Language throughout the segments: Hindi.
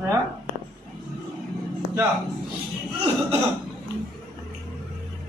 है क्या?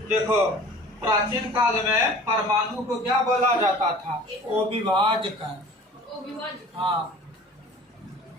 देखो प्राचीन काल में परमाणु को क्या बोला जाता था? अविभाज्य कण। हाँ,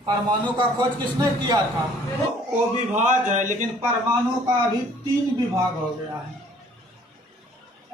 परमाणु का खोज किसने किया था? तो अविभाज्य है, लेकिन परमाणु का अभी 3 विभाग हो गया है।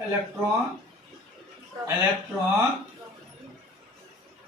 इलेक्ट्रॉन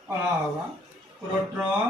पढ़ा होगा, प्रोटॉन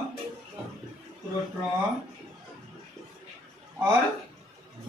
और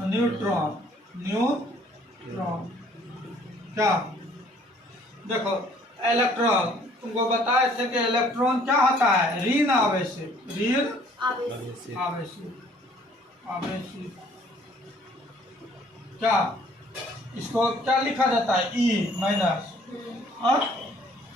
न्यूट्रॉन। क्या? देखो इलेक्ट्रॉन, तुमको बताए थे कि इलेक्ट्रॉन क्या होता है? ऋण आवेशित। क्या इसको क्या लिखा जाता है? E minus. और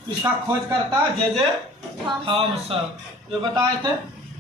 इसका खोज करता जे थॉमसन। जो बताए थे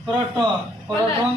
प्रोटॉन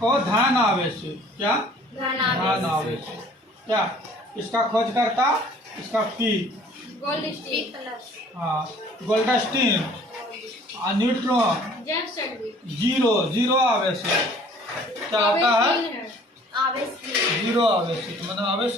को धन आवेशित। क्या? धन आवेशित। क्या इसका खोज करता? इसका पी गोल्डस्टीन। न्यूट्रॉन जीरो आवेशित। क्या होता है? जीरो आवेशित मतलब आवेश।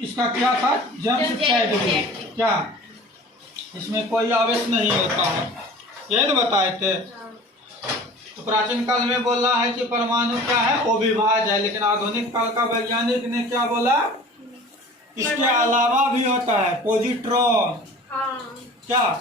इसका क्या था? James Chadwick. क्या इसमें कोई आवेश नहीं होता है, ये तो बताए थे। तो प्राचीन काल में बोला है कि परमाणु क्या है? अविभाज्य है, लेकिन आधुनिक काल का वैज्ञानिक ने क्या बोला? इसके अलावा भी होता है पॉजिट्रॉन। क्या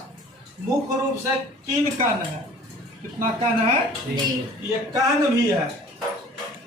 मुख्य रूप से 3 कण है। कितना कण है? ये कण भी है।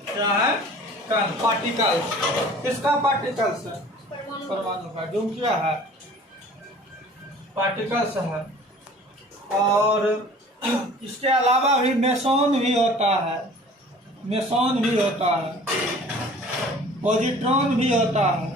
क्या है? कण, पार्टिकल्स। किसका पार्टिकल्स है? परमाणु का। जो क्या है? पार्टिकल्स है। और इसके अलावा भी मेसॉन भी होता है, पॉजिट्रॉन भी होता है।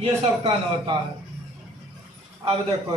ये सब कण होता है। अब देखो,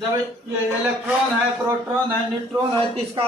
जब ये इलेक्ट्रॉन है, प्रोटॉन है, न्यूट्रॉन है, तो इसका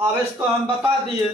आवेश तो हम बता दिए।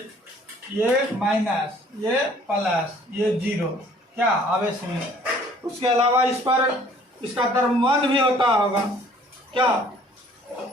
ये माइनस, ये प्लस, ये जीरो। क्या आवेश में? उसके अलावा इस पर इसका द्रव्यमान भी होता होगा। क्या?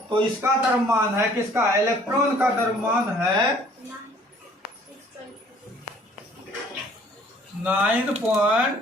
तो इसका द्रव्यमान है किसका? इलेक्ट्रॉन का द्रव्यमान है 9.10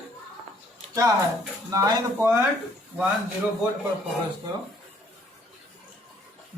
बोर्ड पर फोकस करो।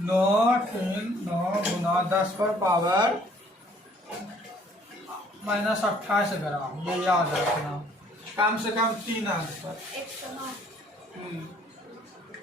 9 10 पर पावर -28 ग्राम। ये याद रखना, कम से कम 3 आंसर।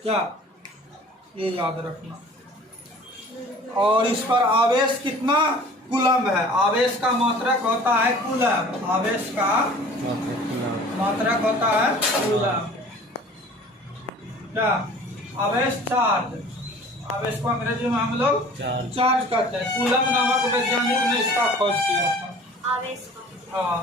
क्या ये याद रखना। और इस पर आवेश कितना कूलम है? आवेश का मात्रक होता है कूलम। आवेश का मात्रक होता है कूलम। क्या? आवेश चार्ज। आवेश को अंग्रेजी में हम लोग चार्ज कहते हैं। कूलम नामक वैज्ञानिक ने इसका खोज किया था। हाँ।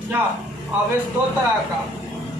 क्या आवेश 2 तरह का,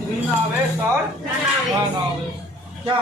ऋण आवेश और धन आवेश। क्या?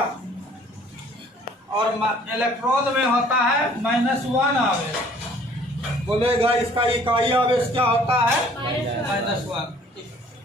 और इलेक्ट्रॉन में होता है -1 आवेश। बोलेगा इसका इकाई आवेश क्या होता है? -1।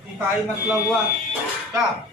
इकाई मतलब हुआ क्या?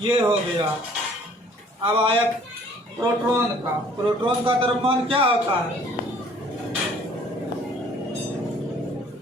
ये हो गया। अब आया प्रोटॉन का। प्रोटॉन का द्रव्यमान क्या होता है?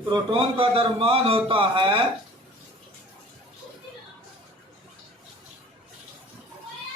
प्रोटॉन का द्रव्यमान होता है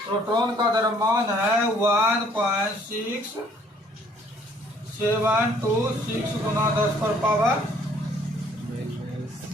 प्रोटॉन का द्रव्यमान है 1.6726 ×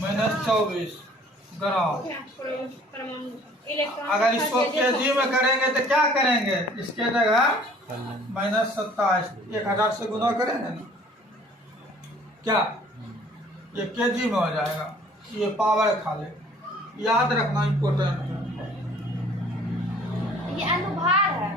10⁻⁻24 ग्राम। अगर इसको केजी में करेंगे तो क्या करेंगे? इसके जगह -27 1000 से गुना करेंगे ना। क्या ये केजी में हो जाएगा? ये पावर खा ले, याद रखना, इम्पोर्टेंट है। ये अनुभार है।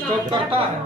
खोजकर्ता है।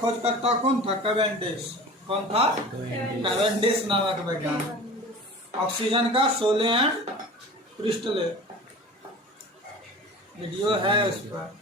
खोजकर्ता कौन था? कैवेंडिश। कौन था? कैवेंडिश नामक वैज्ञानिक। ऑक्सीजन का सोले एंड क्रिस्टले वीडियो है उस पर।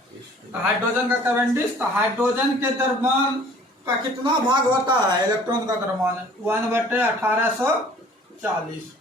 हाइड्रोजन का कैवेंडिश। तो हाइड्रोजन के द्रव्यमान का कितना भाग होता है? इलेक्ट्रॉन का द्रव्यमान 1/1840।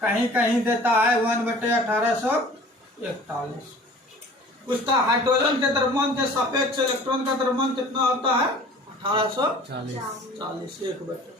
कहीं कहीं देता है 1/1841। पूछता हाइड्रोजन के द्रव्यमान के सापेक्ष इलेक्ट्रॉन का द्रव्यमान कितना होता है? 1840 1 बटे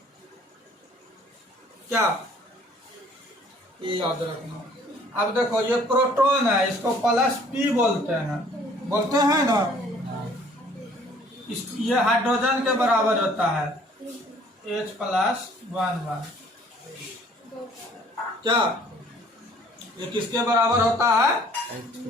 क्या, ये याद रखना। अब देखो ये प्रोटॉन है, इसको प्लस पी बोलते हैं ना। ये हाइड्रोजन के बराबर होता है H+1 क्या, ये किसके बराबर होता है,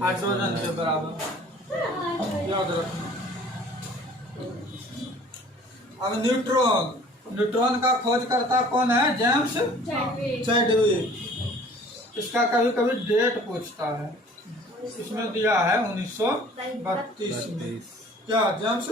हाइड्रोजन के बराबर, याद रखना। अब न्यूट्रॉन का खोज करता कौन है, जेम्स चैडविक। इसका कभी कभी डेट पूछता है, इसमें दिया है 1932 में। क्या, जेम्स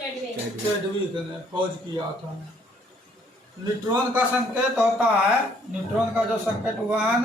चैडविक ने खोज किया था। न्यूट्रॉन का संकेत होता है, न्यूट्रॉन का जो संकेत 1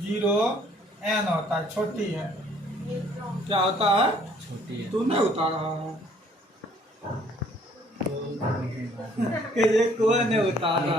0 n होता है, छोटी है। क्या होता है, छोटी है। तू नहीं उतारा है कौन ने उतारा,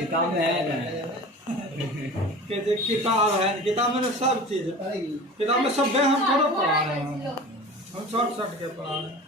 किताब में है किताब है, किताब में सब चीज, किताब में सब हम थोड़ा पढ़ा रहे हैं, हम शॉर्ट के पढ़ा रहे हैं।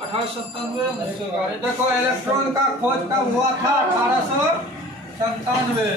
1897 देखो इलेक्ट्रॉन का खोज कब हुआ था, 1897।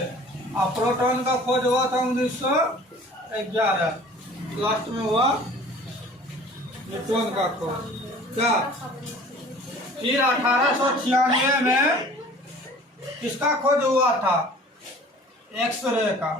और प्रोटॉन का खोज हुआ था 1911, लास्ट में हुआ न्यूट्रॉन का खोज। क्या, फिर 1896 में किसका खोज हुआ था, एक्सरे का।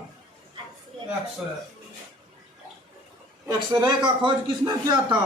एक्सरे का खोज किसने किया था,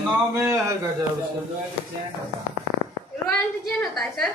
नाम में है गजब रोएंटजेन होता है सर।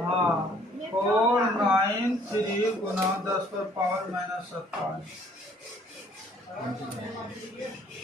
हाँ 493 गुना 10⁻⁻⁷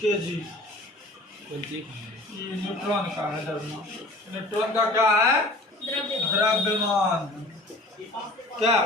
kg। ये न्यूट्रॉन का है द्रव्यमान। न्यूट्रॉन का क्या है, द्रव्यमान। क्या,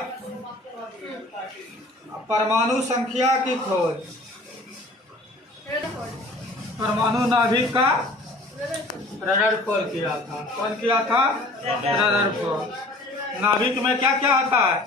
परमाणु संख्या की खोज, परमाणु नाभिक का रदरफोर्ड किया था। कौन किया था, रदरफोर्ड। नाभिक में क्या क्या आता है,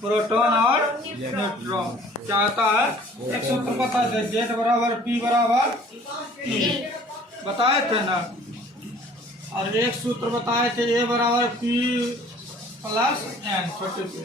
प्रोटॉन और न्यूट्रॉन। क्या आता है, एक सूत्र पता है, Z बराबर P बराबर E बताए थे ना। और एक सूत्र बताए थे, A बराबर P प्लस N, छोटे पे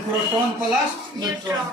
प्रोटॉन प्लस न्यूट्रॉन।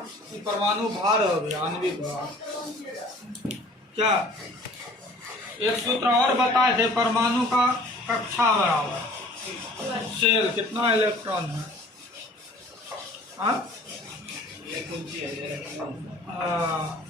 परमाणु भार हो गया, आणविक भार। क्या, एक सूत्र और बताए थे, परमाणु का कक्षा बराबर शेल कितना इलेक्ट्रॉन है।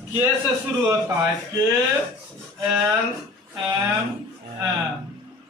के से शुरू होता है, K L M N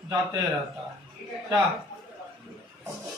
जाते रहता है। क्या,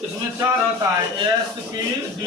इसमें 4 होता है, S P D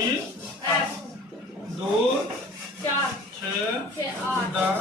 2 4 6 10।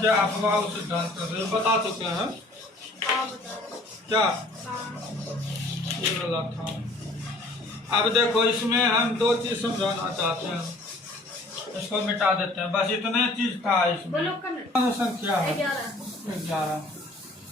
क्या अफवाह सिद्धांत बता चुके हैं। क्या, ये वाला था। अब देखो इसमें हम 2 चीज समझाना चाहते हैं, इसको मिटा देते हैं, बस इतने चीज था इसमें। संख्या है 11।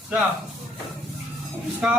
क्या, इसका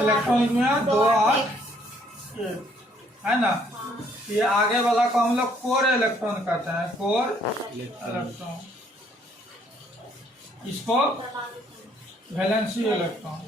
इलेक्ट्रॉन में 2 8 है ना। ये आगे वाला को हम लोग कोर इलेक्ट्रॉन कहते हैं, कोर इलेक्ट्रॉन। इसको वैलेंसी इलेक्ट्रॉन,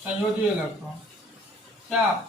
संयोजी इलेक्ट्रॉन। क्या,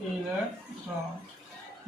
इलेक्ट्रॉन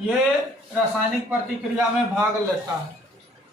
ये रासायनिक प्रतिक्रिया में भाग लेता है।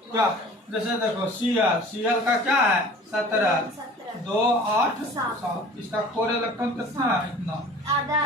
क्या, जैसे देखो Cl का क्या है, 17 2 8 7। इसका कोर इलेक्ट्रॉन कितना है, इतना।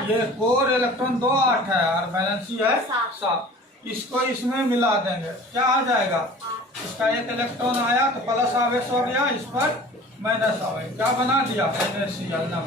ये कोर इलेक्ट्रॉन 2 8 है और वैलेंसी है 7। इसको इसमें मिला देंगे, क्या आ जाएगा, इसका एक इलेक्ट्रॉन आया तो प्लस आवेश हो गया, इस पर माइनस आवेश। क्या बना दिया, NaCl नाम।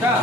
क्या,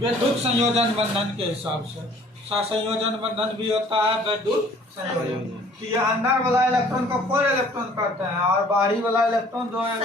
विद्युत संयोजन बंधन के हिसाब से सहसंयोजन बंधन भी होता है, विद्युत संयोजन। ये अंदर वाला इलेक्ट्रॉन को कोर इलेक्ट्रॉन करते हैं और बाहरी वाला इलेक्ट्रॉन जो है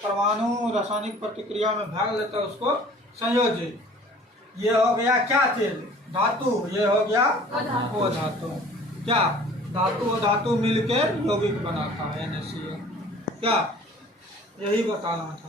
परमाणु रासायनिक प्रतिक्रिया में भाग लेता है उसको संयोजी। ये हो गया क्या चीज? धातु। ये हो गया वो धातु। क्या धातु और धातु मिलके यौगिक बनाता है NaCl। क्या यही बताना था।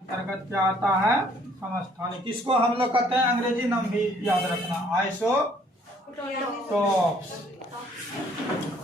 अंतर्गत क्या आता है? समस्थानिक। इसको हम लोग कहते हैं, अंग्रेजी नाम भी याद रखना, आइसोटॉप्स।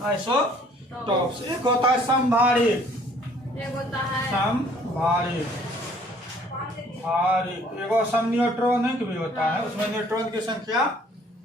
आइसोटॉप्स। एक होता है संभारिक, संभारिक, एगो समन्यूट्रॉनिक भी होता है, उसमें न्यूट्रॉन की संख्या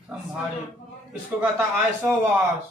संभारिक। इसको कहता है आइसोवार्स।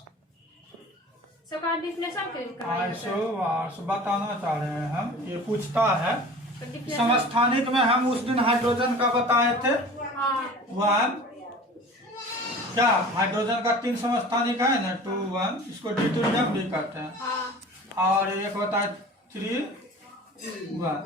आइसोवार्स बताना चाह रहे हैं हम, ये पूछता है। समस्थानिक में हम उस दिन हाइड्रोजन का बताए थे, वन। क्या हाइड्रोजन का 3 समस्थानिक है ना, 2 1, इसको ड्यूटेरियम भी कहते हैं। और एक होता है 3 1,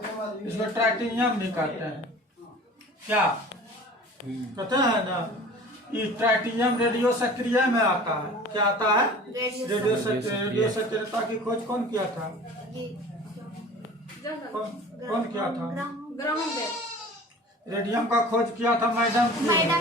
इसको ट्राइटिनियम भी कहते हैं। क्या कहते हैं ना, ये ट्राइटिनियम रेडियो सक्रिय में आता है। क्या आता है? रेडियो सक्रियता की खोज कौन किया था? कौन किया था? रेडियम का खोज किया था मैडम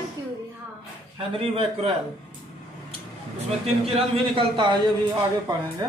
क्यूरी। हेनरी बैक्रेल। इसमें 3 किरण भी निकलता है, ये भी आगे पढ़ेंगे।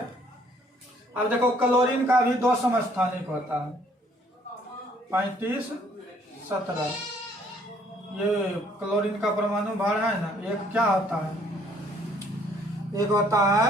अब देखो क्लोरीन का भी 2 समस्थानिक होता है, 35 17। ये क्लोरीन का परमाणु भार है ना, एक क्या होता है? एक होता है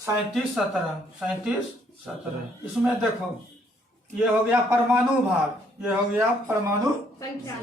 37 17, 37 17। इसमें देखो ये हो गया परमाणु भार, ये हो गया परमाणु संख्या,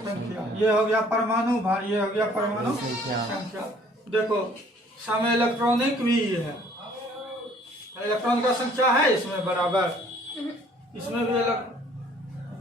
ये हो गया परमाणु भार, ये हो गया परमाणु संख्या। देखो सम इलेक्ट्रॉनिक भी ये है, इलेक्ट्रॉन का संख्या है इसमें बराबर, इसमें भी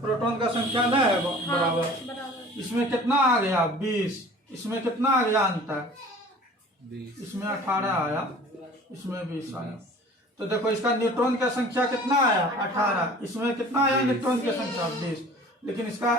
प्रोटॉन का संख्या नहीं है बराबर। इसमें कितना आ गया? 20। इसमें कितना आ गया अंतर? इसमें 18 आया, इसमें 20 आया। तो देखो इसका न्यूट्रॉन का संख्या कितना आया? 18। इसमें कितना आया न्यूट्रॉन की संख्या? 20। लेकिन इसका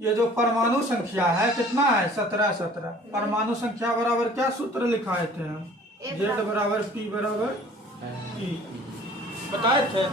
ये जो परमाणु संख्या है कितना है? 17 17। परमाणु संख्या बराबर क्या सूत्र लिखाए थे हम? Z बराबर P बराबर E बताए थे।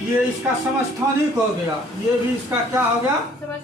ये इसका समस्थानिक हो गया, ये भी इसका क्या हो गया?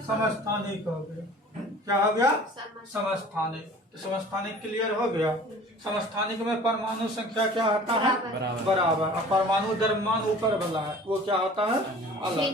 समस्थानिक हो गया। क्या हो गया? समस्थानिक। तो समस्थानिक क्लियर हो गया। समस्थानिक में परमाणु संख्या क्या होता है? बराबर। और परमाणु द्रव्यमान ऊपर वाला है, वो क्या होता है? अलग।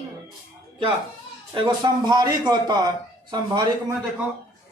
क्या एगो संभारिक होता है। संभारिक में देखो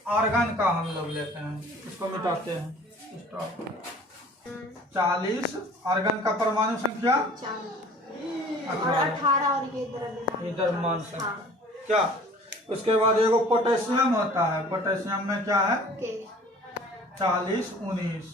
आर्गन का हम लोग लेते हैं, इसको मिटाते हैं। 40 आर्गन का परमाणु संख्या 18 और ये द्रव्यमान संख्या। क्या उसके बाद एगो पोटेशियम होता है, पोटेशियम में क्या है? 40 19।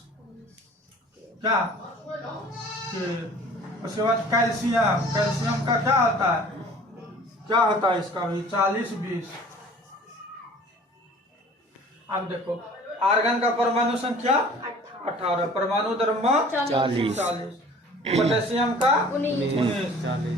क्या उसके बाद कैल्शियम, कैल्शियम का क्या होता है? क्या होता है इसका भी? 40 20। अब देखो आर्गन का परमाणु संख्या 18, परमाणु द्रव्यमान 40, पोटेशियम का 19,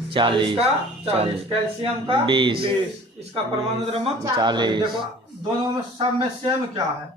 40, कैल्शियम का 20, इसका परमाणु द्रव्यमान 40। देखो दोनों में सब में सेम क्या है?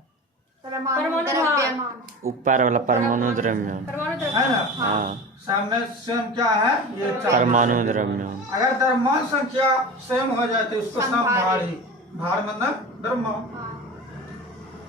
ऊपर वाला परमाणु द्रव्यमान है ना? हाँ। सब में सेम क्या है? ये परमाणु द्रव्यमान। अगर द्रव्यमान संख्या सेम हो जाए तो उसको समभारी। भार मतलब द्रव्यमान।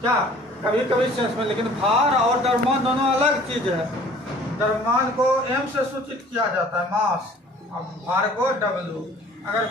क्या कभी कभी सेंस में, लेकिन भार और द्रव्यमान दोनों अलग चीज है। द्रव्यमान को m से सूचित किया जाता है, मास, और भार को W। अगर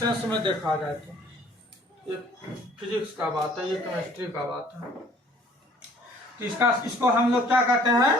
सेंस में देखा जाए तो ये फिजिक्स का बात है, ये केमिस्ट्री का बात है। तो इसको हम लोग क्या कहते हैं?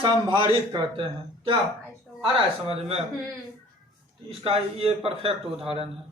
संभारिक कहते हैं। क्या आ रहा है समझ में? तो इसका ये परफेक्ट उदाहरण है।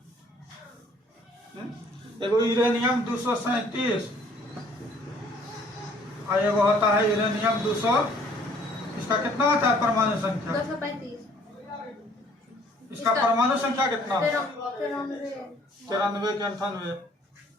एगो यूरेनियम 237 और एगो होता है यूरेनियम 200। इसका कितना होता है परमाणु संख्या? 235। इसका परमाणु संख्या कितना? 93 के 98।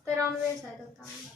93 शायद होता है।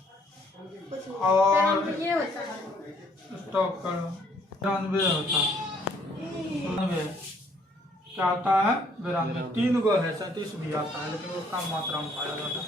और ये होता है, स्टॉप करो। 92 होता है। 92 क्या होता है? 92। 3 गो है, 37 भी आता है, लेकिन वो कम मात्रा में पाया जाता है।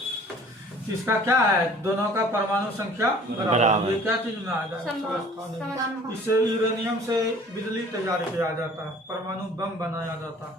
इसका क्या है, दोनों का परमाणु संख्या बराबर। बराबर। ये क्या चीज में आ जाएगा, इससे यूरेनियम से बिजली तैयार किया जाता है, परमाणु बम बनाया जाता है।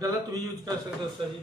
गलत भी यूज कर सकते हो, सही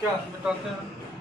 क्या बताते हैं।